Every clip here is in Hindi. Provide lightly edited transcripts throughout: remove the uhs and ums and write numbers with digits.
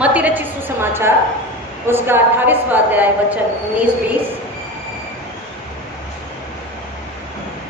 मत्ती रचित सुसमाचार उसका 28वां अध्याय वचन 19-20।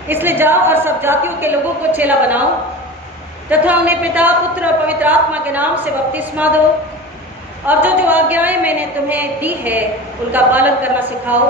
इसलिए जाओ और सब जातियों के लोगों को चेला बनाओ तथा उन्हें पिता पुत्र और पवित्र आत्मा के नाम से बपतिस्मा दो और जो जो आज्ञाएं मैंने तुम्हें दी है उनका पालन करना सिखाओ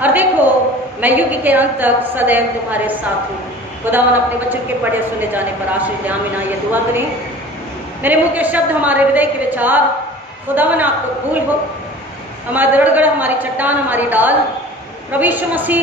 और देखो मैं युग के अंत तक सदैव तुम्हारे साथ हूँ। खुदावन अपने वचन के पढ़े सुने जाने पर आशीष दे। आमीन। ये दुआ करें। मेरे मुंह के शब्द, हमारे हृदय के विचार खुदावन आपको कबूल हो। हमारा दृढ़गढ़, हमारी चट्टान, हमारी डाल प्रभु यीशु मसीह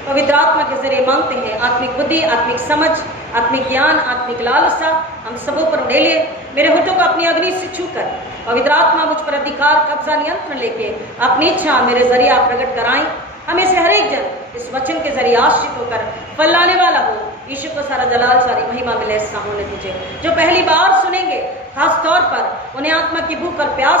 पवित्र आत्मा के जरिए मांगते हैं। आत्मिक बुद्धि, आत्मिक समझ, आत्मिक ज्ञान, आत्मिक लालसा हम सबों पर ले ले। मेरे होठों को अपनी अग्नि से छूकर पवित्र आत्मा मुझ पर अधिकार, कब्जा, नियंत्रण लेके अपनी इच्छा मेरे जरिए आप प्रकट कराएं। हमें से हर एक जन इस वचन के जरिए आश्रित होकर फल लाने वाला हो। यीशु को सारा जलाल, सारी महिमा मिले। ऐसा होने दीजिए। जो पहली बार सुनेंगे खास तौर पर उन्हें आत्मा की भूख और प्यास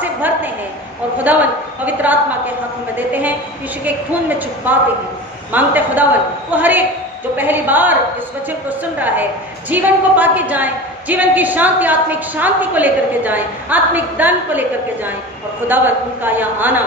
से भरते हैं और खुदावन पवित्र आत्मा के हाथों में देते हैं, यीशु के खून में छुपाते हैं। मांगते खुदावन वो हर एक जो पहली बार इस वचन को सुन रहा है जीवन को पाके जाएं, जीवन की शांति, आत्मिक शांति को लेकर के जाएं, आत्मिक धन को लेकर के जाएं और खुदावन उनका यहाँ आना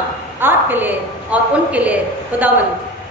आपके लिए और उनके लिए खुदावन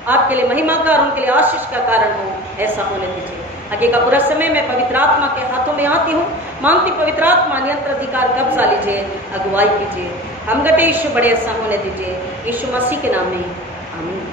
आपके लिए महिमा का और उनके लिए आशीष का कारण हो। ऐसा होने दीजिए। आगे का पूरा समय मैं पवित्र आत्मा के हाथों में आती हूँ। मांगती पवित्र आत्मा नियंत्रण अधिकार कब्जा लीजिए, अगुवाई कीजिए। हम गटे यीशु बड़े। ऐसा होने दीजिए यीशु मसीह के नाम में, आमीन।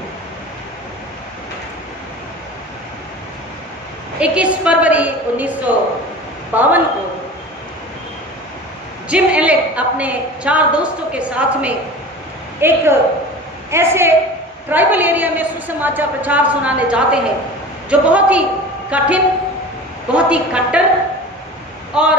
21 फरवरी 1952 को जिम एलेट अपने 4 दोस्तों के साथ में एक ऐसे ट्राइबल एरिया में सुसमाचार प्रचार सुनाने जाते हैं जो बहुत ही कठिन, बहुत ही कट्टर और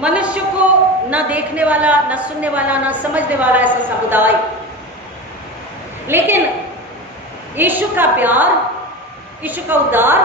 मनुष्य को न देखने वाला, न सुनने वाला, न समझने वाला ऐसा समुदाय। लेकिन यीशु का प्यार, यीशु का उद्धार,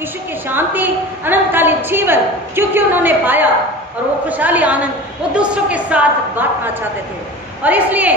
यीशु की शांति, अनंतकालीन जीवन क्योंकि उन्होंने पाया और वो खुशहाली, आनंद वो दूसरों के साथ बांटना चाहते थे और इसलिए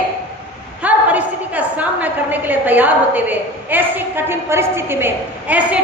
हर परिस्थिति का सामना करने के लिए तैयार होते हुए ऐसी कठिन परिस्थिति में ऐसे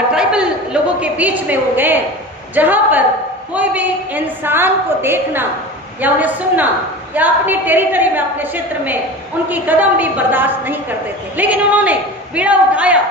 ट्राइबल लोगों के बीच में वो गए जहां पर कोई भी इंसान को देखना या उन्हें सुनना या अपनी टेरिटरी में, अपने क्षेत्र में उनकी कदम भी बर्दाश्त नहीं करते थे। लेकिन उन्होंने बीड़ा उठाया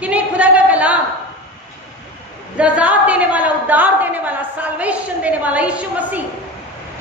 कि नहीं, खुदा का कलाम, नजात देने वाला, उद्धार देने वाला, साल्वेशन देने वाला यीशु मसीह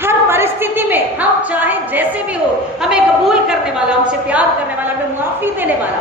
हर परिस्थिति में हम चाहे जैसे भी हो हमें कबूल करने वाला, हमसे प्यार करने वाला, हमें मुआफी देने वाला,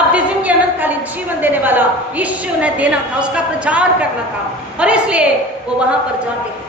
अपनी जिंदगी अनंतकालीन जीवन देने वाला यीशु ने देना था, उसका प्रचार करना था और इसलिए वो वहां पर जाते हैं।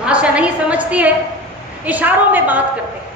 भाषा नहीं समझती है, इशारों में बात करते हैं,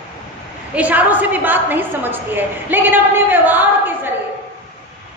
इशारों से भी बात नहीं समझती है, लेकिन अपने व्यवहार के जरिए,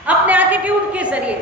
अपने एटीट्यूड के जरिए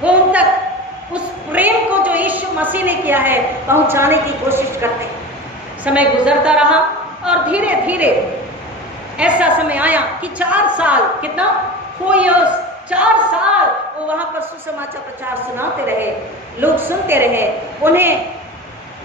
वो उन तक उस प्रेम को जो यीशु मसीह ने किया है पहुंचाने की कोशिश करते हैं। समय गुजरता रहा और धीरे धीरे ऐसा समय आया कि 4 साल, कितना, 4 इयर्स, 4 साल वो वहां पर सुसमाचार प्रचार सुनाते रहे, लोग सुनते रहे। उन्हें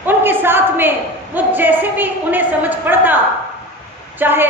उनके साथ में वो जैसे भी उन्हें समझ पड़ता, चाहे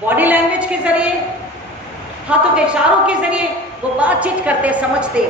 बॉडी लैंग्वेज के जरिए, हाथों के इशारों के जरिए वो बातचीत करते, समझते,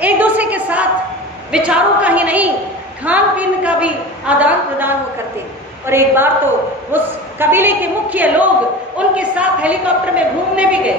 एक दूसरे के साथ विचारों का ही नहीं, खान पीन का भी आदान प्रदान वो करते। और एक बार तो उस कबीले के मुख्य लोग उनके साथ हेलीकॉप्टर में घूमने भी गए।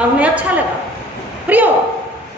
उन्हें अच्छा लगा। प्रियो,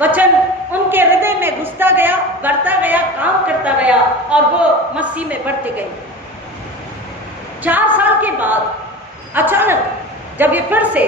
वचन उनके हृदय में घुसता गया, बढ़ता गया, काम करता गया और वो मसीह में बढ़ते गए। 4 साल के बाद अचानक जब ये फिर से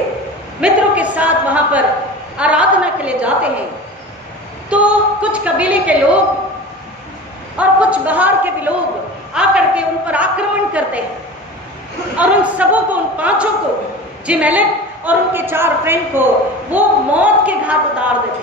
मित्रों के साथ वहां पर आराधना के लिए जाते हैं तो कुछ कबीले के लोग और कुछ बाहर के भी लोग आकर के उन पर आक्रमण करते हैं और उन सबों को, उन 5 को, जिम एलेट और उनके 4 फ्रेंड को वो मौत के घाट उतार देते।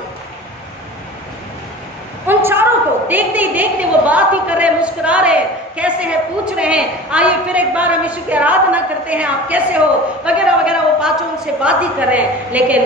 उन चारों को देखते ही देखते वो बात ही कर रहे, मुस्कुरा रहे, कैसे है पूछ रहे हैं, आइए फिर एक बार हम यीशु की आराधना करते हैं, आप कैसे हो, वगैरह वगैरह। वो 5 उनसे बात ही कर रहे हैं। लेकिन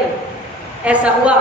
ऐसा हुआ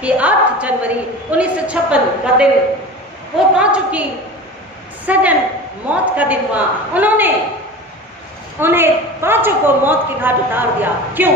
कि 8 जनवरी 1956 का दिन वो 5 की सडन मौत का दिन हुआ। उन्हें 5 को मौत के घाट उतार दिया। क्यों?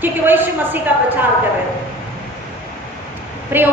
क्योंकि वो यीशु मसीह का प्रचार कर रहे थे। प्रियो,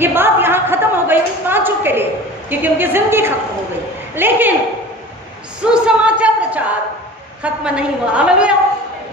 ये बात यहाँ खत्म हो गई उन 5 के लिए, क्योंकि उनकी जिंदगी खत्म हो गई। लेकिन सुसमाचार प्रचार खत्म नहीं हुआ। हालेलुया।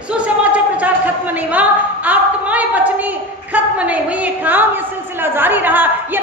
सुसमाचार प्रचार खत्म नहीं हुआ, आत्माएं बचनी खत्म नहीं हुई, ये काम, ये सिलसिला जारी रहा। ये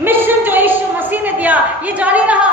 मिशन जो यीशु मसीह ने दिया ये जारी रहा।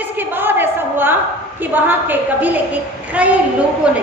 इसके बाद ऐसा हुआ कि वहां के कबीले के कई लोगों ने,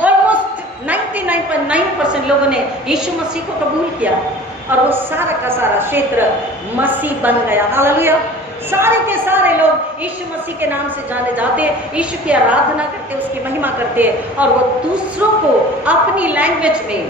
ऑलमोस्ट 99.9% लोगों ने यीशु मसीह को कबूल किया और वो सारा का सारा क्षेत्र मसीह बन गया। हालेलुया। सारे के सारे लोग यीशु मसीह के नाम से जाने जाते, यीशु की आराधना करते, उसकी महिमा करते और वो दूसरों को अपनी लैंग्वेज में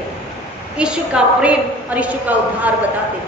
यीशु का प्रेम और यीशु का उद्धार बताते।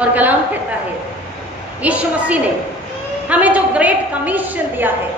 और कलाम कहता है यीशु मसीह ने हमें जो ग्रेट कमीशन दिया है,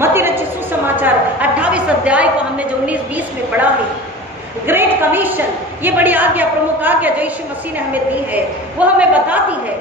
मत्ती रचित सुसमाचार 28 अध्याय को हमने जो 19-20 में पढ़ा है, ग्रेट कमीशन, ये बड़ी आज्ञा, प्रमुख आज्ञा जो यीशु मसीह ने हमें दी है, वो हमें बताती है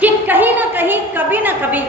कि कहीं ना कहीं, कभी ना कभी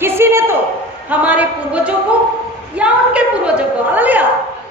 किसी ने तो हमारे पूर्वजों को या उनके पूर्वजों को, हालेलुया,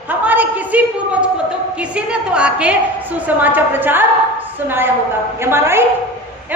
हमारे किसी पूर्वज को तो किसी ने तो आके सुसमाचार प्रचार सुनाया होगा। Am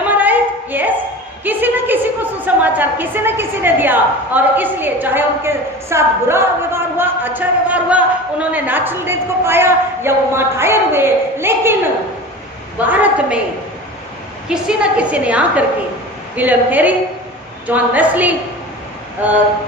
I right? Yes. किसी न किसी को सुसमाचार किसी न किसी ने दिया और इसलिए चाहे उनके साथ बुरा व्यवहार हुआ, अच्छा व्यवहार हुआ, उन्होंने नेचुरल डेथ को पाया या वो मार्टायर हुए, लेकिन भारत में किसी न किसी ने आकर के, William Carey, John Wesley,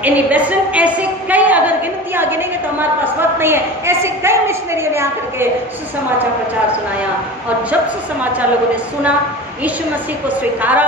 any बेसन, ऐसे कई, अगर गिनतियां गिनेंगे तो हमारे पास वक्त नहीं है, ऐसे कई मिशनरियों ने आकर के सुसमाचार प्रचार सुनाया। और जब सुसमाचार लोगों ने सुना, यीशु मसीह को स्वीकारा,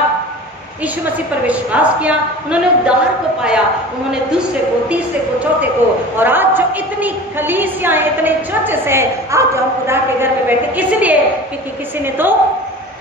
यीशु मसीह पर विश्वास किया, उन्होंने उद्धार को पाया, उन्होंने दूसरे को, तीसरे को, चौथे को, और आज जो इतनी कलीसियां, इतने चर्चेस हैं, आज हम खुदा के घर में बैठे इसलिए क्योंकि किसी ने तो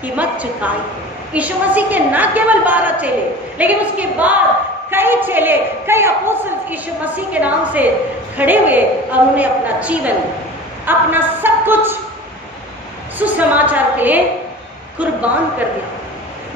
कीमत चुकाई। यीशु मसीह के ना केवल 12 चेले, लेकिन उसके बाद कई चेले, कई अपोस्टल यीशु मसीह के नाम से खड़े हुए और उन्होंने अपना जीवन, अपना सब कुछ सुसमाचार के लिए कुर्बान कर दिया।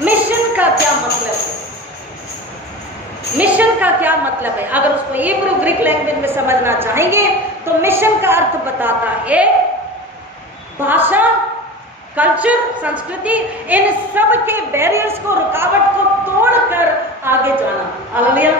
मिशन का क्या मतलब है? मिशन का क्या मतलब है? अगर उसको हिब्रू ग्रीक लैंग्वेज में समझना चाहेंगे तो मिशन का अर्थ बताता है भाषा, कल्चर, संस्कृति, इन सब के बैरियर्स को, रुकावट को तोड़कर आगे जाना। हालेलुया।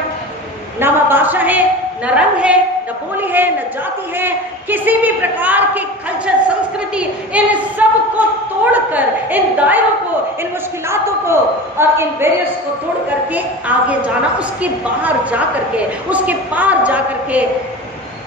ना वह भाषा है, न रंग है, न बोली है, न जाति है, किसी भी प्रकार की कल्चर, संस्कृति, इन सब को तोड़कर, इन दायरों को, इन मुश्किलातों को और इन बैरियर्स को तोड़ करके आगे जाना, उसके बाहर जा करके, उसके पार जा करके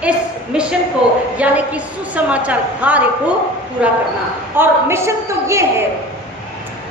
इस मिशन को, यानी कि सुसमाचार कार्य को पूरा करना। और मिशन तो ये है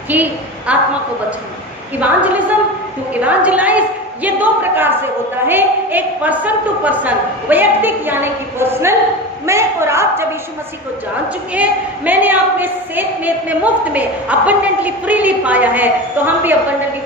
कि आत्मा को बचाना। इवांजलिज्म टू इवांजलाइज, ये 2 प्रकार से होता है। एक पर्सन टू पर्सन, वैयक्तिक यानी कि पर्सनल, मैं और आप जब यीशु मसीह को जान चुके हैं, मैंने आप में सेफ में, इतने मुफ्त में, अबंडेंटली, फ्रीली पाया है, तो हम भी अबंडेंटली,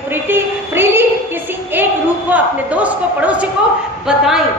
फ्रीली किसी एक रूप को, अपने दोस्त को, पड़ोसी को बताएं।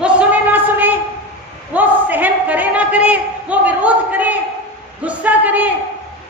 वो सुने ना सुने, वो सहन करे ना करे, वो विरोध करे, गुस्सा करे,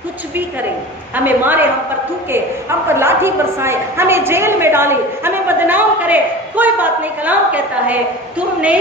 कुछ भी करें, हमें मारे, हम पर थूके, हम पर लाठी बरसाए, हमें जेल में डाले, हमें बदनाम करे, कोई बात नहीं। कलाम कहता है तुमने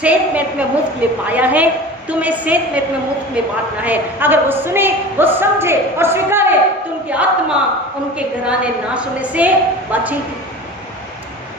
सेटमेंट में मुफ्त में पाया है, तुम्हें सेटमेंट में मुफ्त में बांटना है। अगर वो सुने, वो समझे और स्वीकारे तो उनकी आत्मा, उनके घराने नाश होने से बचेगी।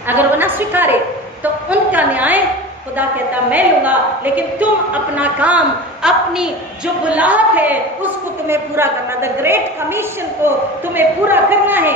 अगर वो ना स्वीकारे तो उनका न्याय खुदा कहता मैं लूंगा, लेकिन तुम अपना काम, अपनी जो बुलाहट है उसको तुम्हें पूरा करना, द ग्रेट कमीशन को तुम्हें पूरा करना है।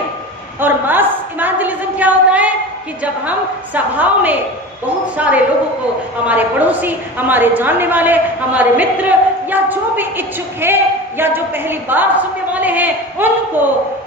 और मास इवांजलिज्म क्या होता है कि जब हम सभाओं में बहुत सारे लोगों को, हमारे पड़ोसी, हमारे जानने वाले, हमारे मित्र या जो भी इच्छुक है या जो पहली बार सुनने वाले हैं, उनको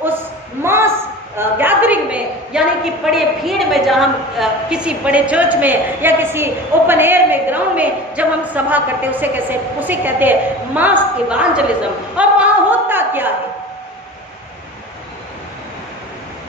उस मास गैदरिंग में, यानी कि बड़े भीड़ में, जहाँ हम किसी बड़े चर्च में या किसी ओपन एयर में, ग्राउंड में जब हम सभा करते हैं, उसे कहते हैं मास इवांजलिज्म। और वहाँ होता क्या है?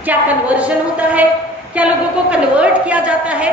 क्या कन्वर्जन होता है? क्या लोगों को कन्वर्ट किया जाता है?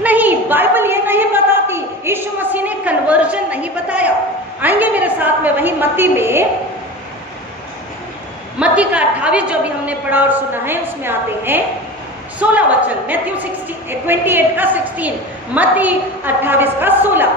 नहीं, बाइबल ये नहीं बताती, यीशु मसीह ने कन्वर्जन नहीं बताया। आएंगे मेरे साथ में वही मत्ती का 28 जो भी हमने पढ़ा और सुना है, उसमें आते हैं 16 वचन, मैथ्यू 28 का 16, मत्ती 28 का 16।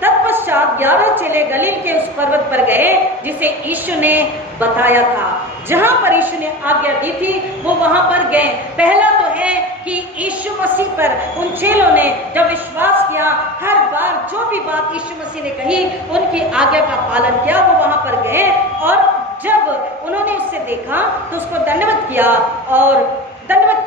तत्पश्चात तत्पश्चात 11 चेले गलील के उस पर्वत पर गए जिसे यीशु ने बताया था। जहां पर यीशु ने आज्ञा दी थी वो वहां पर गए। पहला तो है कि यीशु मसीह पर उन चेलों ने जब विश्वास किया, हर बार जो भी बात यीशु मसीह ने कही उनकी आज्ञा का पालन किया, वो वहां पर गए और जब उन्होंने उससे देखा तो उसको दंडवत किया और दंडवत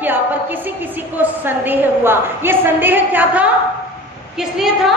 किया, पर किसी किसी को संदेह हुआ। ये संदेह क्या था? किस लिए था?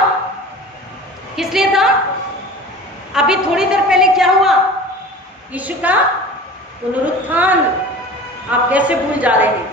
किस लिए था? अभी थोड़ी देर पहले क्या हुआ? यीशु का पुनरुत्थान। आप कैसे भूल जा रहे हैं?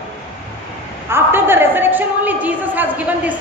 After the resurrection only Jesus has given this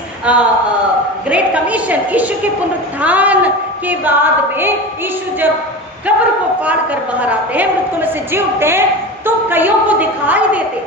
great commission. Yeshu के पुनरुत्थान के बाद में यीशु जब कब्र को फाड़ कर बाहर आते हैं, मृतकों में से जी उठते हैं, तो कईयों को दिखाई देते।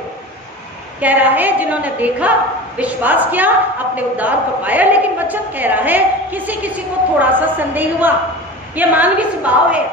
कह रहा है जिन्होंने देखा, विश्वास किया, अपने उद्धार को पाया, लेकिन वचन कह रहा है किसी किसी को थोड़ा सा संदेह हुआ। यह मानवीय स्वभाव है।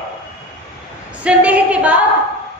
संदेह के बाद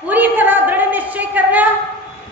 पूरी तरह दृढ़ निश्चय करना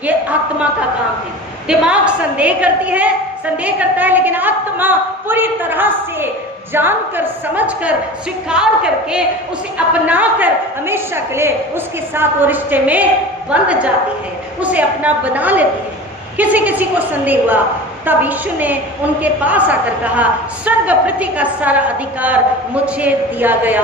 यह आत्मा का काम है। दिमाग संदेह करती है, संदेह करता है, लेकिन आत्मा पूरी तरह से जानकर, समझकर, स्वीकार करके, उसे अपनाकर हमेशा के लिए उसके साथ वो रिश्ते में बंध जाती है, उसे अपना बना लेती है। किसी किसी को संदेह हुआ, तब यीशु ने उनके पास आकर कहा, स्वर्ग पृथ्वी का सारा अधिकार मुझे दिया गया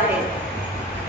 है।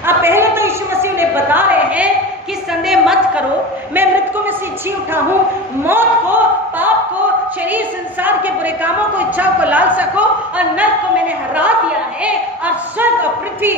अब पहले तो यीशु मसीह ने बता रहे हैं कि संदेह मत करो, मैं मृतकों में से जी उठा हूं, मौत को, पाप को, शरीर, संसार के बुरे कामों को, इच्छाओं को, लालसा को और नरक को मैंने हरा दिया है। और स्वर्ग और पृथ्वी,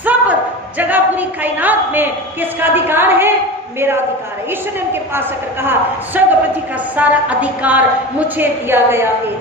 सब जगह, पूरी कायनात में किसका अधिकार है? मेरा अधिकार है। यीशु ने उनके पास आकर कहा, स्वर्ग और पृथ्वी का सारा अधिकार मुझे दिया गया है।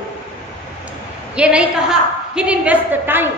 ये नहीं कहा कि invest the time,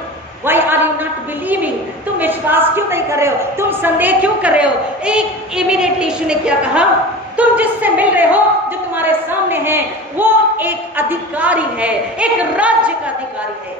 Why are you not believing? तुम विश्वास क्यों नहीं कर रहे हो? तुम संदेह क्यों कर रहे हो? एक इमीडिएटली यीशु ने क्या कहा? तुम जिससे मिल रहे हो, जो तुम्हारे सामने है, वो एक अधिकारी है, एक राज्य का अधिकारी है।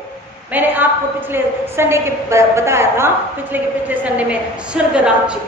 मैंने आपको पिछले संडे के बताया था, पिछले संडे में स्वर्ग राज्य,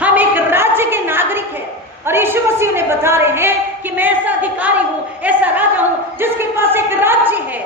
हम एक राज्य के नागरिक हैं और यीशु मसीह ने बता रहे हैं कि मैं ऐसा अधिकारी हूं, ऐसा राजा हूं जिसके पास एक राज्य है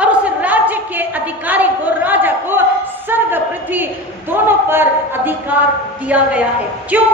और उस राज्य के अधिकारी को, राजा को, स्वर्ग पृथ्वी दोनों पर अधिकार दिया गया है। क्यों?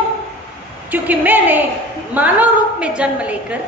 क्योंकि मैंने मानव रूप में जन्म लेकर,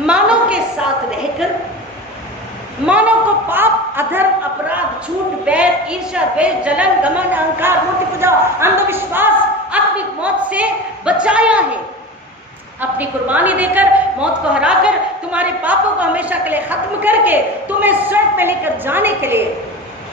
मानव के साथ रहकर, मानव को पाप, अधर्म, अपराध, झूठ, बैर, ईर्ष्या, द्वेष, जलन, घमंड, अहंकार, मूर्ति पूजा, अंधविश्वास, आत्मिक मौत से बचाया है। अपनी कुर्बानी देकर, मौत को हराकर, तुम्हारे पापों को हमेशा के लिए खत्म करके तुम्हें स्वर्ग में लेकर जाने के लिए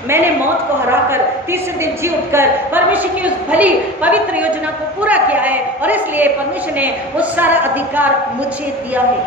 मैंने मौत को हराकर तीसरे दिन जी उठकर परमेश्वर की उस भली पवित्र योजना को पूरा किया है और इसलिए परमेश्वर ने वो सारा अधिकार मुझे दिया है।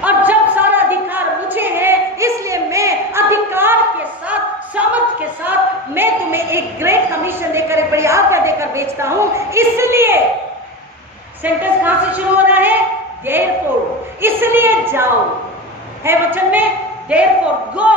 और जब सारा अधिकार मुझे है, इसलिए मैं अधिकार के साथ, सामर्थ के साथ मैं तुम्हें एक ग्रेट कमीशन देकर, एक बड़ी आज्ञा देकर भेजता हूं। इसलिए सेंटेंस कहां से शुरू हो रहा है? Therefore, इसलिए जाओ, है वचन में Therefore go,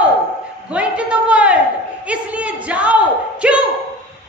going to the world, इसलिए जाओ। क्यों?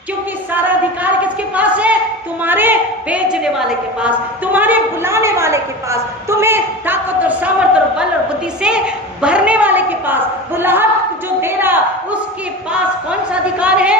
क्योंकि सारा अधिकार किसके पास है? तुम्हारे भेजने वाले के पास, तुम्हारे बुलाने वाले के पास, तुम्हें ताकत और सामर्थ और बल और बुद्धि से भरने वाले के पास, बुलाहट जो दे रहा उसके पास कौन सा अधिकार है?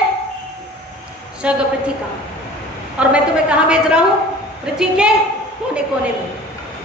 स्वर्ग पृथ्वी का। और मैं तुम्हें कहां भेज रहा हूं? पृथ्वी के कोने कोने में।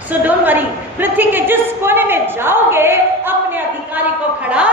सो डोंट वरी, पृथ्वी के जिस कोने में जाओगे अपने अधिकारी को खड़ा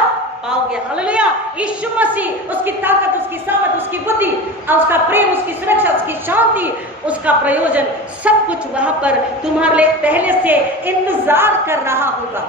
पाओगे। हालेलुया। यीशु मसीह, उसकी ताकत, उसकी सामर्थ, उसकी बुद्धि, उसका प्रेम, उसकी सुरक्षा, उसकी शांति, उसका प्रयोजन, सब कुछ वहां पर तुम्हारे लिए पहले से इंतजार कर रहा होगा।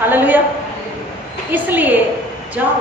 हालेलुया। इसलिए जाओ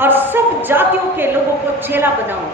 और सब जातियों के लोगों को चेला बनाओ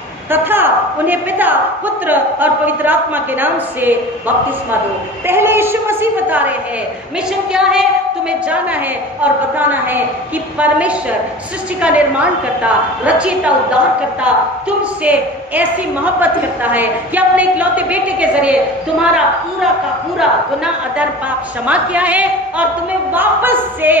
तथा उन्हें पिता, पुत्र और पवित्र आत्मा के नाम से बपतिस्मा दो। पहले यीशु मसीह बता रहे हैं मिशन क्या है? तुम्हें जाना है और बताना है कि परमेश्वर सृष्टि का निर्माण करता, रचयिता, उद्धार करता तुमसे ऐसी मोहब्बत करता है कि अपने इकलौते बेटे के जरिए तुम्हारा पूरा का पूरा गुनाह, अधर्म, पाप क्षमा किया है और तुम्हें वापस से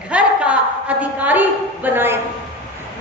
घर का अधिकारी बनाया।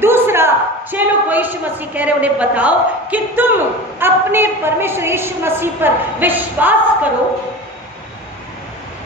दूसरा, चेलों को यीशु मसीह कह रहे उन्हें बताओ कि तुम अपने परमेश्वर यीशु मसीह पर विश्वास करो,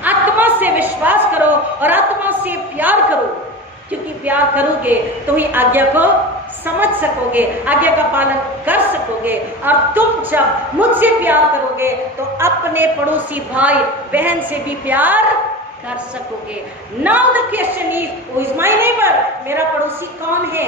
आत्मा से विश्वास करो और आत्मा से प्यार करो। क्योंकि प्यार करोगे तो ही आज्ञा को समझ सकोगे, आज्ञा का पालन कर सकोगे। और तुम जब मुझसे प्यार करोगे तो अपने पड़ोसी भाई बहन से भी प्यार कर सकोगे। Now the question is, who is my neighbour? मेरा पड़ोसी कौन है?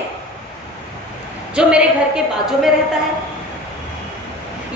जो मेरे घर के बाजू में रहता है,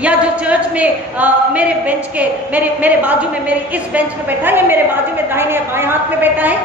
या जो चर्च में मेरे बेंच के मेरे बाजू में, मेरे इस बेंच में बैठा है, या मेरे बाजू में दाहिने या बाएं हाथ में बैठा है,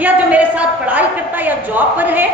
या जो मेरे साथ पढ़ाई करता है या जॉब पर है,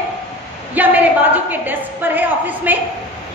या मेरे बाजू के डेस्क पर है ऑफिस में,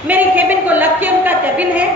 मेरी केबिन को लग के उनका केबिन है,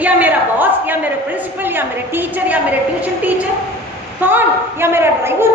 या मेरा बॉस, या मेरे प्रिंसिपल, या मेरे टीचर, या मेरे ट्यूशन टीचर, कौन? या मेरा ड्राइवर,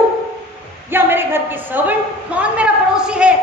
या मेरे घर की सर्वेंट, कौन मेरा पड़ोसी है?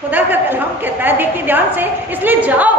खुदा का कलाम कहता है, देखिए ध्यान से, इसलिए जाओ,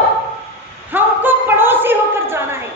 हमको पड़ोसी होकर जाना है।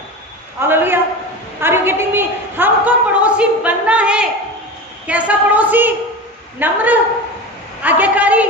Hallelujah, are you getting me? हमको पड़ोसी बनना है। कैसा पड़ोसी? नम्र, आज्ञाकारी,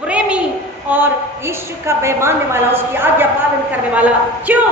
प्रेमी और यीशु का भय मानने वाला, उसकी आज्ञा पालन करने वाला। क्यों?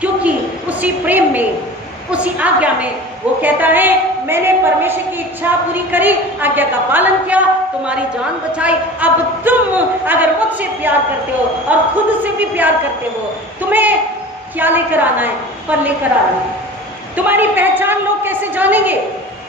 क्योंकि उसी प्रेम में, उसी आज्ञा में वो कहता है, मैंने परमेश्वर की इच्छा पूरी करी, आज्ञा का पालन किया, तुम्हारी जान बचाई। अब तुम अगर मुझसे प्यार करते हो और खुद से भी प्यार करते हो, तुम्हें क्या लेकर आना है? फल लेकर आना है। तुम्हारी पहचान लोग कैसे जानेंगे?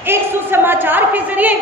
एक सुसमाचार के जरिए,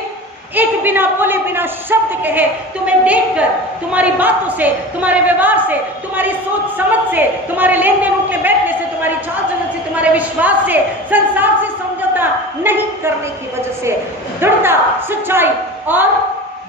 एक बिना बोले बिना शब्द कहे, तुम्हें देखकर, तुम्हारी बातों से, तुम्हारे व्यवहार से, तुम्हारी सोच समझ से, तुम्हारे लेन देन उठने बैठने से, तुम्हारी चाल चलन से, तुम्हारे विश्वास से, संसार से समझौता नहीं करने की वजह से, दृढ़ता, सच्चाई और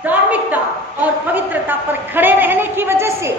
धार्मिकता और पवित्रता पर खड़े रहने की वजह से,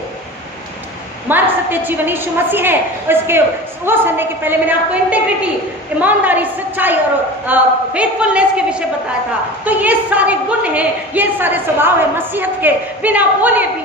मार्ग, सत्य, जीवन यीशु मसीह है। उसके वो सुनने के पहले मैंने आपको इंटेग्रिटी, ईमानदारी, सच्चाई और फेथफुलनेस के विषय बताया था। तो ये सारे गुण हैं, ये सारे स्वभाव है मसीहत के। बिना बोले भी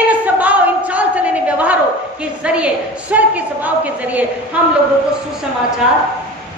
इन स्वभाव, इन चाल चलन, व्यवहारों के जरिए, स्वर्ग के स्वभाव के जरिए हम लोगों को सुसमाचार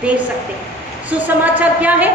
दे सकते हैं। सुसमाचार क्या है?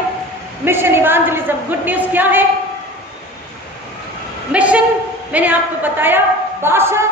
मिशन इवांजेलिज्म, गुड न्यूज क्या है? मिशन मैंने आपको बताया, भाषा,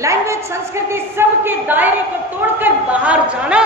लैंग्वेज, संस्कृति, सबके दायरे को तोड़कर बाहर जाना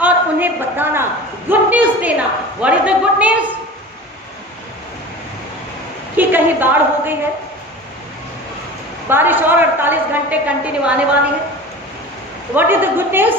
और उन्हें बताना, गुड न्यूज देना। What is the good news? कि कहीं बाढ़ हो गई है, बारिश और 48 घंटे कंटिन्यू आने वाली है। What is the good news?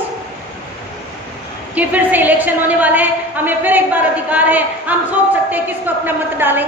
कि फिर से इलेक्शन होने वाले हैं, हमें फिर एक बार अधिकार है, हम सोच सकते हैं किसको अपना मत डालें।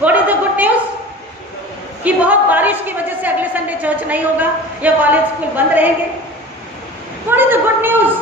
What is the good news? कि बहुत बारिश की वजह से अगले संडे चर्च नहीं होगा या कॉलेज स्कूल बंद रहेंगे। What is the good news?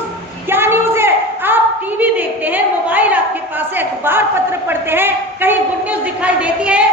क्या न्यूज है? आप टीवी देखते हैं, मोबाइल आपके पास है, अखबार पत्र पढ़ते हैं, कहीं गुड न्यूज दिखाई देती है?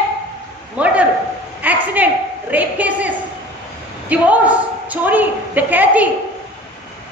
Murder, accident, rape cases, divorce, चोरी, डकैती,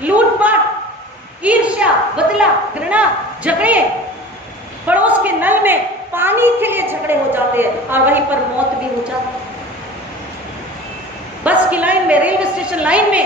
लूटपाट, ईर्ष्या, बदला, घृणा, झगड़े, पड़ोस के नल में पानी के लिए झगड़े हो जाते हैं और वहीं पर मौत भी हो जाती है। बस की लाइन में, रेलवे स्टेशन लाइन में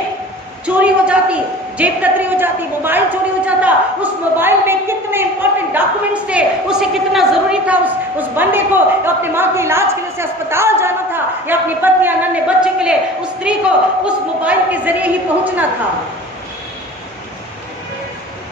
चोरी हो जाती, जेब कतरी हो जाती, मोबाइल चोरी हो जाता। उस मोबाइल में कितने इंपॉर्टेंट डॉक्यूमेंट्स थे, उसे कितना जरूरी था उस बंदे को अपनी माँ के इलाज के लिए अस्पताल जाना था, या अपनी पत्नी या नन्हे बच्चे के लिए उस स्त्री को उस मोबाइल के जरिए ही पहुंचना था।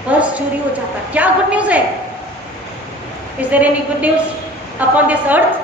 पर्स चोरी हो जाता। क्या गुड न्यूज है? Is there any good news upon this earth?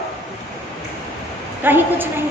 कहीं कुछ नहीं।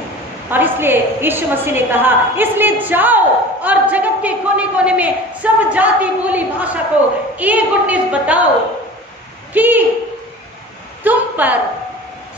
और इसलिए यीशु मसीह ने कहा, इसलिए जाओ और जगत के कोने कोने में सब जाति, बोली, भाषा को ये गुड न्यूज बताओ कि तुम पर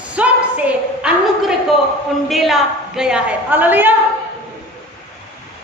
स्वर्ग से अनुग्रह को उंडेला गया है। हालेलुया!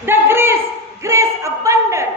द ग्रेस अबंडेंट,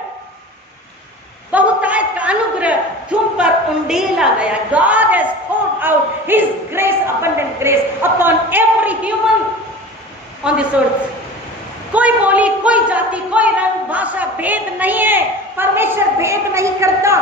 बहुतायत का अनुग्रह तुम पर उंडेला गया। God has poured out His grace, abundant grace upon every human on this earth. कोई बोली, कोई जाति, कोई रंग, भाषा, भेद नहीं है। परमेश्वर भेद नहीं करता।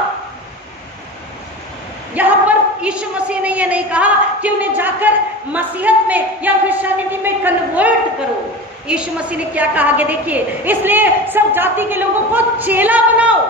यहाँ पर यीशु मसीह ने यह नहीं कहा कि उन्हें जाकर मसीहत में या क्रिश्चियनिटी में कन्वर्ट करो। यीशु मसीह ने क्या कहा आगे देखिए, इसलिए सब जाति के लोगों को चेला बनाओ,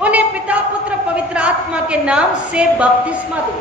उन्हें पिता, पुत्र, पवित्र आत्मा के नाम से बपतिस्मा दो।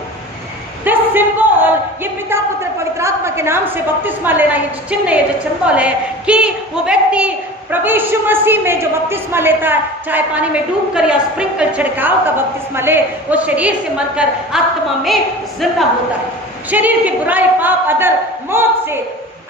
दिस सिंबल, ये पिता, पुत्र, पवित्र आत्मा के नाम से बपतिस्मा लेना, ये जो चिन्ह है, ये जो सिंबल है कि वो व्यक्ति प्रभु यीशु मसीह में जो बपतिस्मा लेता है, चाहे पानी में डूबकर या स्प्रिंकल छिड़काव का बपतिस्मा ले, वो शरीर से मरकर आत्मा में जिंदा होता है। शरीर की बुराई, पाप, अदर, मौत से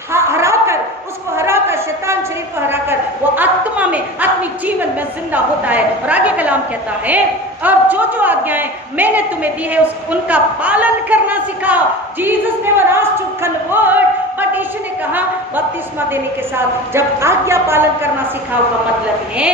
हराकर, उसको हराकर, शैतान शरीर को हराकर वो आत्मा में, आत्मिक जीवन में जिंदा होता है। और आगे कलाम कहता है, और जो जो आज्ञाएं मैंने तुम्हें दी है उनका पालन करना सिखाओ। Jesus never asked to convert, but Yeshu ने कहा बपतिस्मा देने के साथ जब आज्ञा पालन करना सिखाओ का मतलब है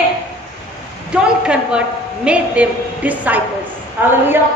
don't convert, make them disciples. Hallelujah.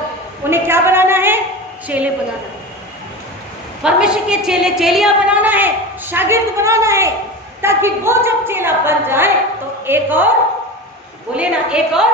उन्हें क्या बनाना है? चेले बनाना है। परमेश्वर के चेले, चेलियां बनाना है, शागिर्द बनाना है, ताकि वो जब चेला बन जाए तो एक और, बोले ना, एक और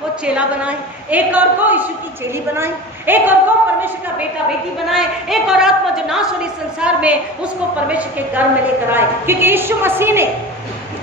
को चेला बनाए, एक और को यीशु की चेली बनाए, एक और को परमेश्वर का बेटा बेटी बनाए, एक और आत्मा जो नाश होने संसार में उसको परमेश्वर के घर में लेकर आए। क्योंकि यीशु मसीह ने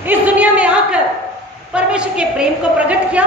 इस दुनिया में आकर परमेश्वर के प्रेम को प्रकट किया।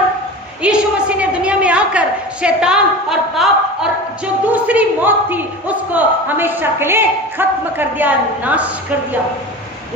यीशु मसीह ने दुनिया में आकर शैतान और पाप और जो दूसरी मौत थी उसको हमेशा के लिए खत्म कर दिया, नाश कर दिया,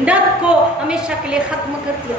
नरक को हमेशा के लिए खत्म कर दिया।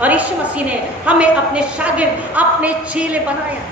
और यीशु मसीह ने हमें अपने शागिर्द, अपने चेले बनाया।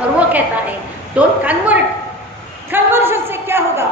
और वो कहता है डोंट कन्वर्ट। कन्वर्जन से क्या होगा?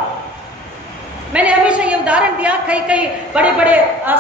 मैंने हमेशा ये उदाहरण दिया, कई बड़े बड़े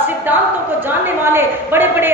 सिद्धांतों को जानने वाले, बड़े बड़े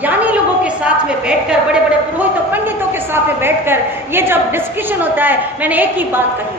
ज्ञानी लोगों के साथ में बैठकर, बड़े बड़े पुरोहितों, पंडितों के साथ में बैठकर ये जब डिस्कशन होता है, मैंने एक ही बात कही,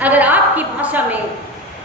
अगर आपकी भाषा में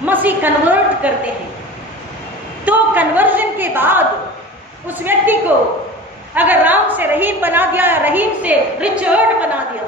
मसीह कन्वर्ट करते हैं तो कन्वर्जन के बाद उस व्यक्ति को अगर राम से रहीम बना दिया, रहीम से रिचर्ड बना दिया,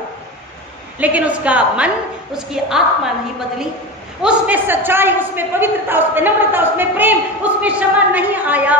लेकिन उसका मन, उसकी आत्मा नहीं बदली, उसमें सच्चाई, उसमें पवित्रता, उसमें नम्रता, उसमें प्रेम, उसमें क्षमा नहीं आया।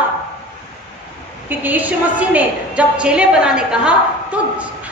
क्योंकि यीशु मसीह ने जब चेले बनाने कहा तो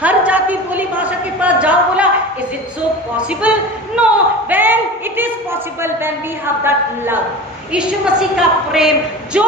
हर जाति बोली भाषा के पास जाओ, बोला is it so possible? No, when it is possible, when we have that love. Yeshu Masih का प्रेम जो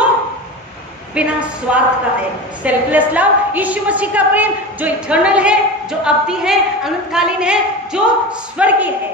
बिना स्वार्थ का है, सेल्फलेस लव। यीशु मसीह का प्रेम जो इटर्नल है, जो अवधि है, अनंतकालीन है, जो स्वर्गीय है।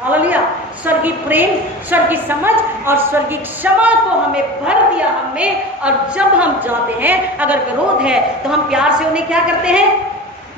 हालेलुया। स्वर्गीय प्रेम, स्वर्गीय समझ और स्वर्गीय क्षमा को हमें भर दिया हमें। और जब हम जाते हैं, अगर विरोध है तो हम प्यार से उन्हें क्या करते हैं?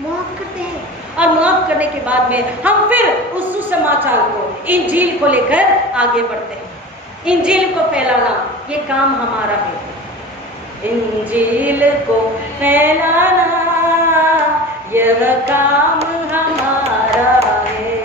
माफ करते हैं। और माफ करने के बाद में हम फिर उस सुसमाचार को, इंजील को लेकर आगे बढ़ते हैं। इंजील को फैलाना ये काम हमारा है। इंजील को फैलाना यह काम हमारा है।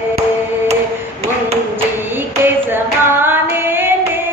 मुंजी के जमाने में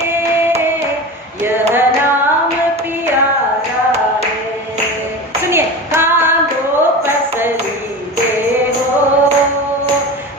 यह नाम प्यारा है। सुनिए, कांधों पर सलीबे हो,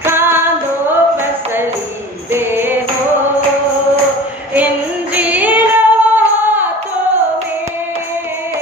कांधों पर सलीबे हो, इंजील हाथों में,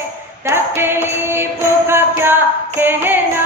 तकलीफों का क्या कहना,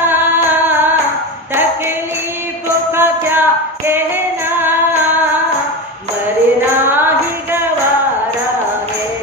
तकलीफों का क्या कहना, मरना ही गवारा है।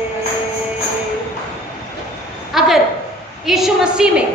अगर यीशु मसीह में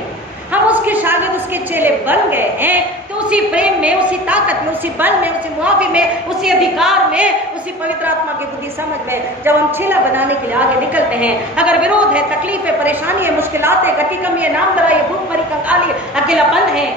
हम उसके शागिर्द, उसके चेले बन गए हैं तो उसी प्रेम में, उसी ताकत में, उसी बल में, उसी मुआफी में, उसी अधिकार में, उसी पवित्र आत्मा की बुद्धि समझ में जब हम चेला बनाने के लिए आगे निकलते हैं, अगर विरोध है, तकलीफ है, परेशानी है, मुश्किलात है, गति कमी है, नाम दराई है, भूख मरी कंगाली, अकेलापन है,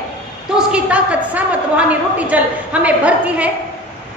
तो उसकी ताकत, सामत, रूहानी रोटी जल हमें भरती है।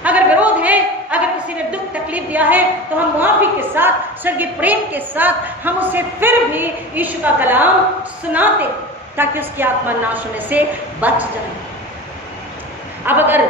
अगर विरोध है, अगर किसी ने दुख तकलीफ दिया है तो हम मुआफी के साथ, स्वर्गीय प्रेम के साथ हम उसे फिर भी यीशु का कलाम सुनाते ताकि उसकी आत्मा नाश होने से बच जाए। अब अगर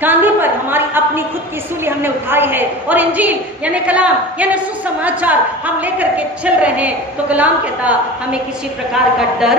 कांधे पर हमारी अपनी खुद की सूली हमने उठाई है और इंजील यानी कलाम यानी सुसमाचार हम लेकर के चल रहे हैं, तो कलाम कहता हमें किसी प्रकार का डर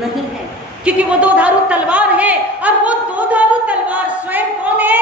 नहीं है, क्योंकि वो दो धारू तलवार है। और वो दो धारू तलवार स्वयं कौन है?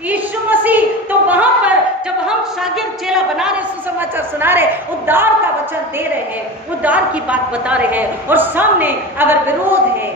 यीशु मसीह। तो वहां पर जब हम शागिर्द चेला बना रहे, सुसमाचार सुना रहे, उद्धार का वचन दे रहे हैं, उद्धार की बात बता रहे हैं, और सामने अगर विरोध है,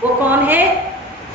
वो कौन है?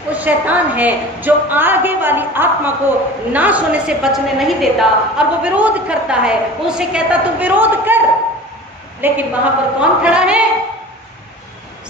वो शैतान है जो आगे वाली आत्मा को नाश होने से बचने नहीं देता और वो विरोध करता है। वो उसे कहता तू विरोध कर, लेकिन वहां पर कौन खड़ा है?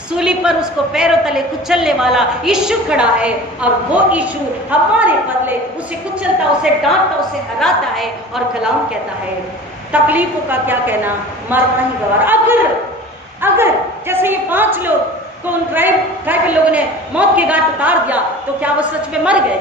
सूली पर उसको पैरों तले कुचलने वाला यीशु खड़ा है। और वो यीशु हमारे बदले उसे कुचलता, उसे डांटता, उसे हराता है। और कलाम कहता है तकलीफों का क्या कहना, मरना ही गवारा। अगर जैसे ये 5 लोग को उन ट्राइबल लोगों ने मौत के घाट उतार दिया, तो क्या वो सच में मर गए?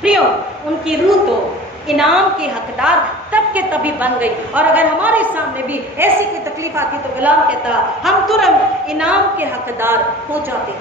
प्रियो, उनकी रूह तो इनाम की हकदार तब के तभी बन गई। और अगर हमारे सामने भी ऐसी कोई तकलीफ आती तो गुलाम कहता हम तुरंत इनाम के हकदार हो जाते।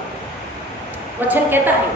वचन कहता है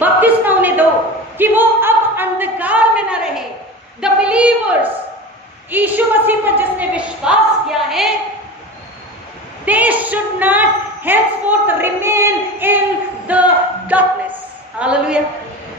बपतिस्मा उन्हें दो कि वो अब अंधकार में न रहे। द बिलीवर्स, यीशु मसीह पर जिसने विश्वास किया है, they should not henceforth remain in the darkness. Hallelujah.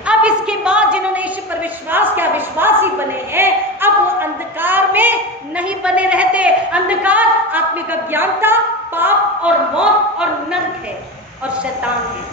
अब इसके बाद जिन्होंने यीशु पर विश्वास किया, विश्वासी बने हैं, अब वो अंधकार में नहीं बने रहते। अंधकार आत्मिक अज्ञानता, पाप और मौत और नरक है और शैतान है।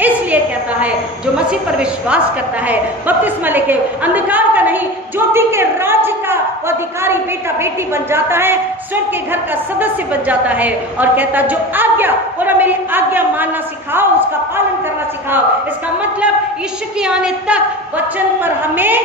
इसलिए कहता है जो मसीह पर विश्वास करता है, बपतिस्मा लेके अंधकार का नहीं ज्योति के राज्य का वो अधिकारी बेटा बेटी बन जाता है, स्वर्ग के घर का सदस्य बन जाता है। और कहता जो आज्ञा और मेरी आज्ञा मानना सिखाओ, उसका पालन करना सिखाओ। इसका मतलब यीशु के आने तक वचन पर हमें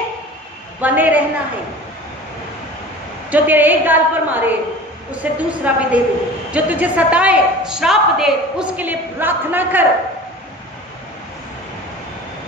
बने रहना है। जो तेरे एक गाल पर मारे उसे दूसरा भी दे दे, जो तुझे सताए श्राप दे उसके लिए प्रार्थना कर,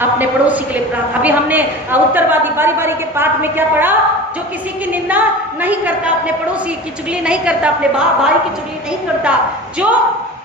अपने पड़ोसी के लिए प्रार्थना। अभी हमने उत्तरवादी बारी बारी के पाठ में क्या पढ़ा? जो किसी की निंदा नहीं करता, अपने पड़ोसी की चुगली नहीं करता, अपने भाई की चुगली नहीं करता, जो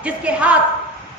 जिसके हाथ,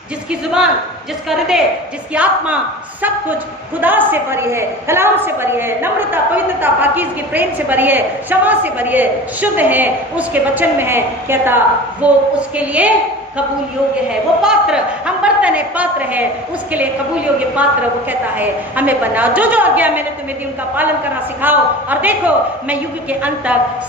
जिसकी जुबान, जिसका हृदय, जिसकी आत्मा सब कुछ खुदा से भरी है, कलाम से भरी है, नम्रता, पवित्रता, पाकीज़गी, प्रेम से भरी है, क्षमा से भरी है, शुद्ध है, उसके वचन में है, कहता वो उसके लिए कबूल योग्य है। वो पात्र, हम बर्तन है, पात्र है, उसके लिए कबूल योग्य पात्र वो कहता है हमें बना। जो जो आज्ञा मैंने तुम्हें दी उनका पालन करना सिखाओ, और देखो मैं युग के अंत तक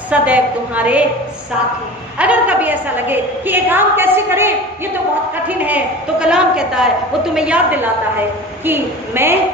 सदैव तुम्हारे साथ हूँ। अगर कभी ऐसा लगे कि ये काम कैसे करें, ये तो बहुत कठिन है, तो कलाम कहता है, वो तुम्हें याद दिलाता है कि मैं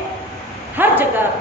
हर जगह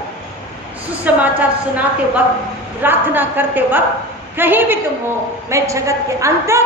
सुसमाचार सुनाते वक्त, प्रार्थना करते वक्त, कहीं भी तुम हो, मैं जगत के अंत तक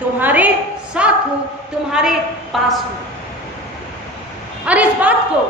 तुम्हारे साथ हूं, तुम्हारे पास हूं। और इस बात को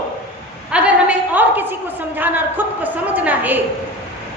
अगर हमें और किसी को समझाना और खुद को समझना है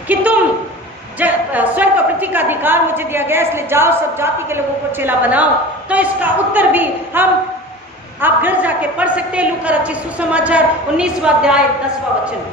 कि तुम स्वर्ग और पृथ्वी का अधिकार मुझे दिया गया, इसलिए जाओ सब जाति के लोगों को चेला बनाओ, तो इसका उत्तर भी आप घर जाके पढ़ सकते हैं। लूका रचित सुसमाचार 19वां अध्याय 10वां वचन,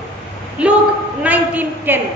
लूक 19:10,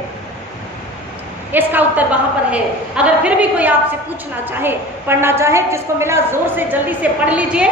इसका उत्तर वहां पर है। अगर फिर भी कोई आपसे पूछना चाहे, पढ़ना चाहे, जिसको मिला जोर से जल्दी से पढ़ लीजिए।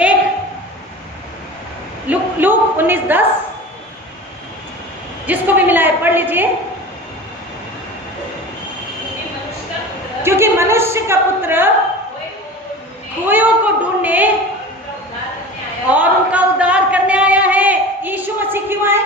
एक लूक 19:10, जिसको भी मिला है पढ़ लीजिए। क्योंकि मनुष्य का पुत्र खोयों को ढूंढने और उनका उद्धार करने आया है। यीशु मसीह क्यों आए?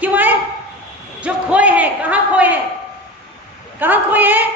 क्यों आए? जो खोए हैं, कहां खोए हैं? कहां खोए हैं?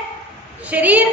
शरीर,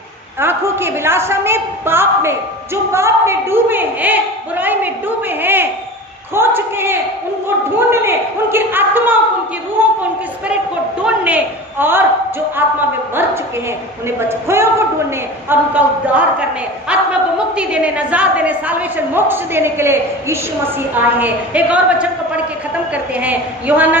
आंखों की अभिलाषा में, पाप में। जो पाप में डूबे हैं, बुराई में डूबे हैं, खो चुके हैं, उनको ढूंढने, उनकी आत्मा को, उनकी रूहों को, उनके स्पिरिट को ढूंढने, और जो आत्मा में मर चुके हैं उन्हें खोयों को ढूंढने और उनका उद्धार करने, आत्मा को मुक्ति देने, नजात देने, साल्वेशन, मोक्ष देने के लिए यीशु मसीह आए हैं। एक और वचन को पढ़ के खत्म करते हैं। यूहन्ना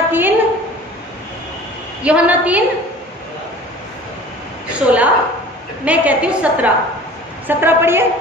3:16, मैं कहती हूँ 17 पढ़िए।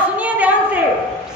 सुनिए ध्यान से।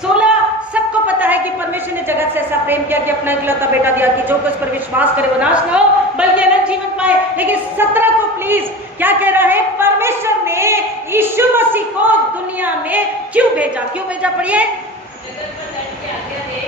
16 सबको पता है कि परमेश्वर ने जगत से ऐसा प्रेम किया कि अपना इकलौता बेटा दिया कि जो कुछ पर विश्वास करे वो नाश न हो बल्कि अनंत जीवन पाए। लेकिन 17 को प्लीज क्या कह रहा है? परमेश्वर ने यीशु मसीह को दुनिया में क्यों भेजा? क्यों भेजा? पढ़िए।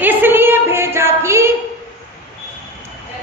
इसलिए भेजा कि,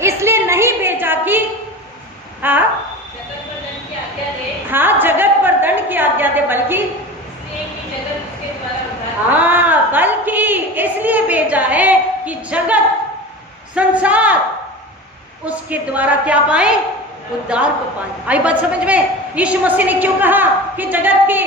इसलिए नहीं भेजा कि जगत पर दंड की आज्ञा दे, बल्कि बल्कि इसलिए भेजा है कि जगत, संसार उसके द्वारा क्या पाए? उद्धार को पाए। आई बात समझ में? यीशु मसीह ने क्यों कहा कि जगत के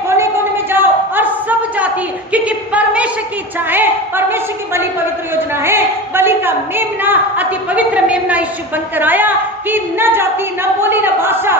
कोने कोने में जाओ और सब जाति, क्योंकि परमेश्वर की इच्छा है, परमेश्वर की बलि पवित्र योजना है। बलि का मेमना, अति पवित्र मेमना यीशु बनकर आया कि न जाति, न बोली, न भाषा,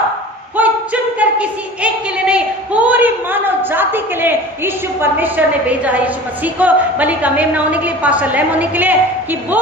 कोई चुनकर किसी एक के लिए नहीं, पूरी मानव जाति के लिए यीशु परमेश्वर ने भेजा है यीशु मसीह को बलि का मेमना होने के लिए, पाशा लैम होने के लिए, कि वो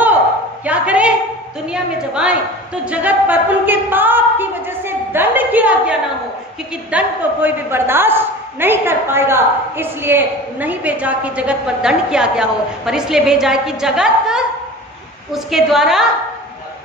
क्या करे? दुनिया में जब आए तो जगत पर उनके पाप की वजह से दंड की आज्ञा ना हो, क्योंकि दंड को कोई भी बर्दाश्त नहीं कर पाएगा। इसलिए नहीं भेजा कि जगत पर दंड की आज्ञा हो, पर इसलिए भेजा है कि जगत उसके द्वारा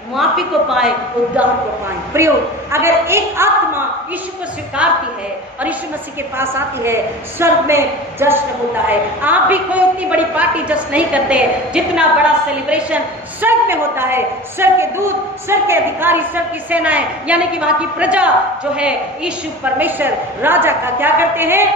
माफी को पाए, उद्धार को पाए। प्रियो, अगर एक आत्मा यीशु को स्वीकारती है और यीशु मसीह के पास आती है, स्वर्ग में जश्न होता है। आप भी कोई उतनी बड़ी पार्टी जश्न नहीं करते जितना बड़ा सेलिब्रेशन स्वर्ग में होता है। स्वर्ग के दूत, स्वर्ग के अधिकारी, स्वर्ग की सेनाएं, यानी कि वहां की प्रजा जो है यीशु परमेश्वर राजा का क्या करते हैं?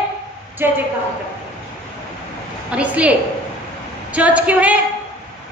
जय जयकार करते हैं। और इसलिए चर्च क्यों है?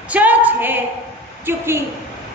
चर्च है क्योंकि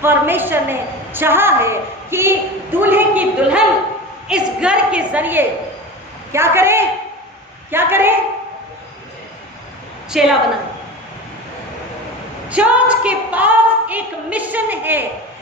परमेश्वर ने चाहा है कि दूल्हे की दुल्हन इस घर के जरिए क्या करे? क्या करे? चेला बना। चर्च के पास एक मिशन है,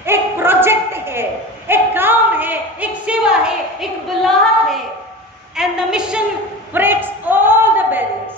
एक प्रोजेक्ट है, एक काम है, एक सेवा है, एक बुलाहट है। And the mission breaks all the barriers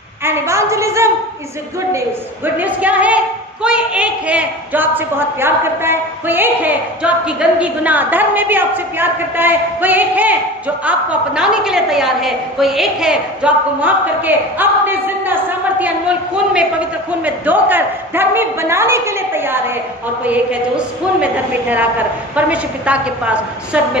and evangelism is a good news. Good news क्या है? कोई एक है जो आपसे बहुत प्यार करता है, कोई एक है जो आपकी गंदगी गुनाह धर्म में भी आपसे प्यार करता है, कोई एक है जो आपको अपनाने के लिए तैयार है, कोई एक है जो आपको माफ करके अपने जिंदा सामर्थ्य अनमोल खून में, पवित्र खून में धोकर धर्मी बनाने के लिए तैयार है, और कोई एक है जो उस खून में धर्मी ठहराकर परमेश्वर पिता के पास स्वर्ग में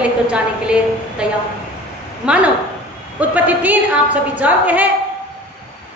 लेकर जाने के लिए तैयार है। मानो उत्पत्ति 3 आप सभी जानते हैं,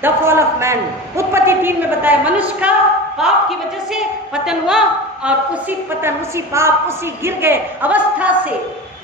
द फॉल ऑफ मैन। उत्पत्ति 3 में बताया मनुष्य का पाप की वजह से पतन हुआ, और उसी पतन, उसी पाप, उसी गिर गए अवस्था से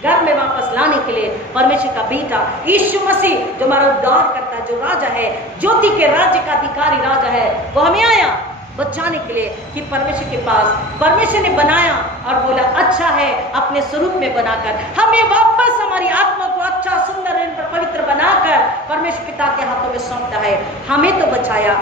घर में वापस लाने के लिए परमेश्वर का बेटा यीशु मसीह, जो हमारा उद्धार करता है, जो राजा है, ज्योति के राज्य का अधिकारी राजा है, वो हमें आया बचाने के लिए कि परमेश्वर के पास परमेश्वर ने बनाया और बोला अच्छा है, अपने स्वरूप में बनाकर हमें वापस हमारी आत्मा को अच्छा, सुंदर, पवित्र बनाकर परमेश्वर पिता के हाथों में सौंपता है। हमें तो बचाया।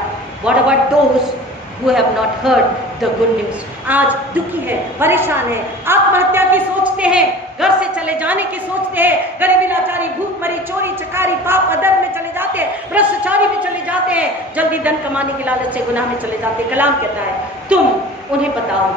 What about those who have not heard the good news? आज दुखी है, परेशान है, आत्महत्या की सोचते हैं, घर से चले जाने की सोचते हैं, गरीबी, लाचारी, भूखमरी, चोरी चकारी, पाप अधर्म में चले जाते हैं, भ्रष्टाचारी में चले जाते हैं, जल्दी धन कमाने की लालच से गुनाह में चले जाते हैं। कलाम कहता है तुम उन्हें बताओ,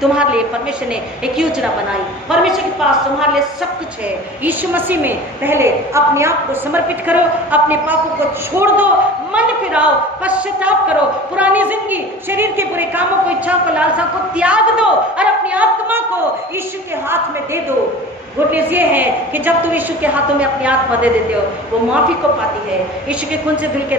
तुम्हारे लिए परमेश्वर ने एक योजना बनाई, परमेश्वर के पास तुम्हारे लिए सब कुछ है। यीशु मसीह में पहले अपने आप को समर्पित करो, अपने पापों को छोड़ दो, मन फिराओ, पश्चाताप करो, पुरानी जिंदगी, शरीर के बुरे कामों को, इच्छा को, लालसा को त्याग दो और अपनी आत्मा को यीशु के हाथ में दे दो। गुड न्यूज़ ये है कि जब तुम यीशु के हाथों में अपनी आत्मा दे देते हो, वो माफी को पाती है, यीशु के खून से धुल के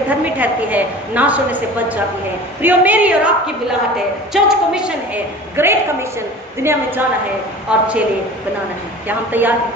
धर्मी ठहरती है, नाश होने से बच जाती है। प्रियो, मेरी और आपकी बुलाहट है, चर्च कमीशन है, ग्रेट कमीशन, दुनिया में जाना है और चेले बनाना है। क्या हम तैयार हैं?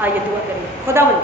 आइए दुआ करें। खुदावंद,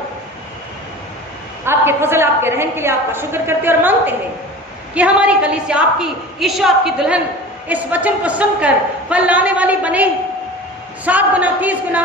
आपके फजल, आपके रहम के लिए आपका शुक्र करते और मांगते हैं कि हमारी कलीसिया आपकी, यीशु आपकी दुल्हन, इस वचन को सुनकर फल लाने वाली बने। 7 गुना, 30 गुना,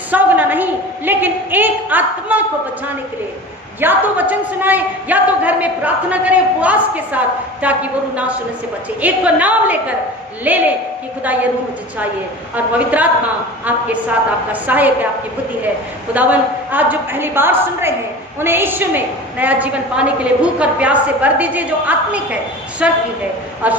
100 गुना नहीं, लेकिन एक आत्मा को बचाने के लिए या तो वचन सुनाए या तो घर में प्रार्थना करें उपवास के साथ, ताकि वो रूह नाश होने से बचे। एक को नाम लेकर ले ले कि खुदा ये रूह मुझे चाहिए, और पवित्र आत्मा आपके साथ, आपका सहायक है, आपकी बुद्धि है। खुदावन, आज जो पहली बार सुन रहे हैं उन्हें यीशु में नया जीवन पाने के लिए भूख और प्यास से भर दीजिए, जो आत्मिक है, स्वर्ग की है, और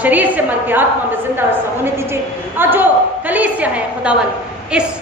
शरीर से मर के आत्मा में जिंदा ऐसा होने दीजिए। और जो कलीसिया है खुदावन, इस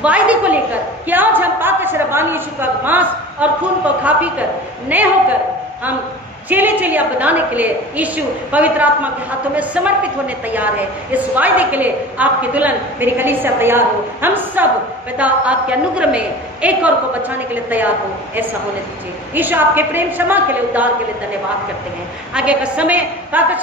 वायदे को लेकर कि आज हम पाक शरबानी यीशु का मांस और खून को खा पी कर नए होकर हम चेले चेलियां बनाने के लिए यीशु पवित्र आत्मा के हाथों में समर्पित होने तैयार है। इस वायदे के लिए आपकी दुल्हन मेरी कलीसिया तैयार हो। हम सब पिता आपके अनुग्रह में एक और को बचाने के लिए तैयार हो, ऐसा होने दीजिए। यीशु आपके प्रेम क्षमा के लिए, उद्धार के लिए धन्यवाद करते हैं। आगे का समय पाक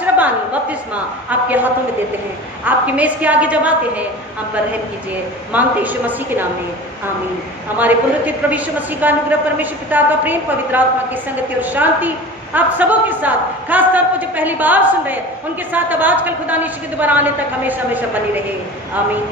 शरबानी बपतिस्मा आपके हाथों में देते हैं। आपकी मेज के आगे जब आते हैं, हम पर रहम कीजिए, मांगते यीशु मसीह के नाम में, आमीन। हमारे पुनरुत्थित प्रभु यीशु मसीह का अनुग्रह, परमेश्वर पिता का प्रेम, पवित्र आत्मा की संगति और शांति आप सबों के साथ, खास तौर पर जो पहली बार सुन रहे हैं उनके साथ अब आजकल खुदा यीशु के दोबारा आने तक हमेशा हमेशा बनी रहे। आमीन।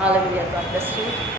हालेलुया। God bless you.